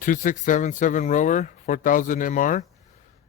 2677 rower, 4000 MR.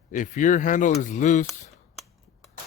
If your handle is loose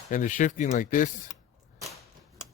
and is shifting like this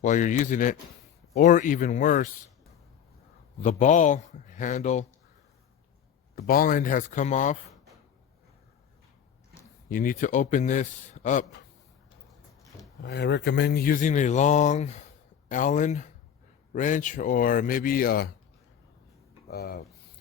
while you're using it, or even worse, the ball handle, the ball end has come off, you need to open this up. I recommend using a long Allen wrench, or maybe a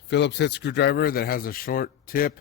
Phillips head screwdriver that has a short tip,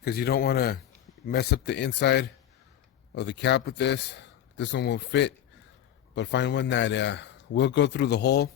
because you don't want to mess up the inside of the cap with this. This one won't fit, but find one that will go through the hole.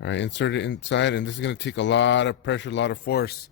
All right, insert it inside, and this is going to take a lot of pressure, a lot of force.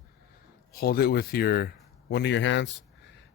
Hold it with one of your hands,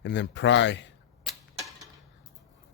and then pry.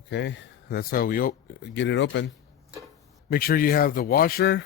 Okay, that's how we get it open. Make sure you have the washer,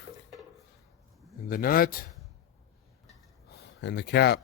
and the nut, and the cap.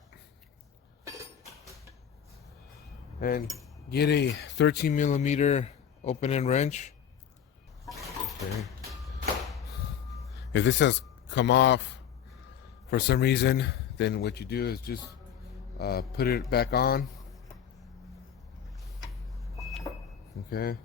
And get a 13 millimeter open end wrench. Okay. If this has come off for some reason, then what you do is just put it back on. Okay.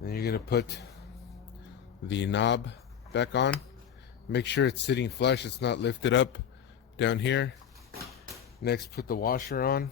Then you're gonna put the knob back on. Make sure it's sitting flush, it's not lifted up down here. Next, put the washer on,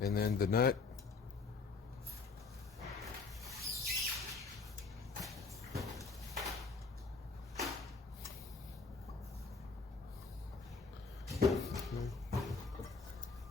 and then the nut.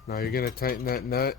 Now you're gonna tighten that nut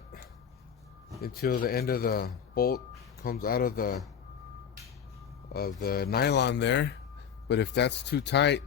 until the end of the bolt comes out of the nylon there. But if that's too tight,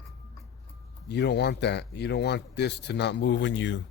you don't want that. You don't want this to not move when you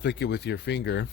flick it with your finger.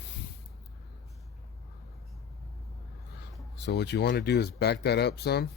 So what you want to do is back that up some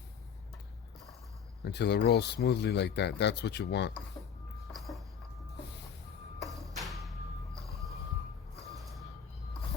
until it rolls smoothly like that. That's what you want.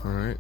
Alright,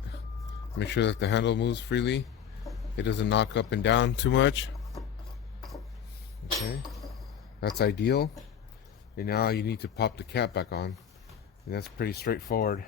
make sure that the handle moves freely. It doesn't knock up and down too much. Okay, that's ideal. And now you need to pop the cap back on. And that's pretty straightforward.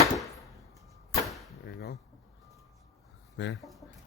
There you go. There.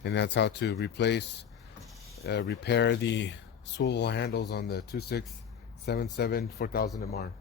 And that's how to repair the swivel handles on the 2677 4000 MR.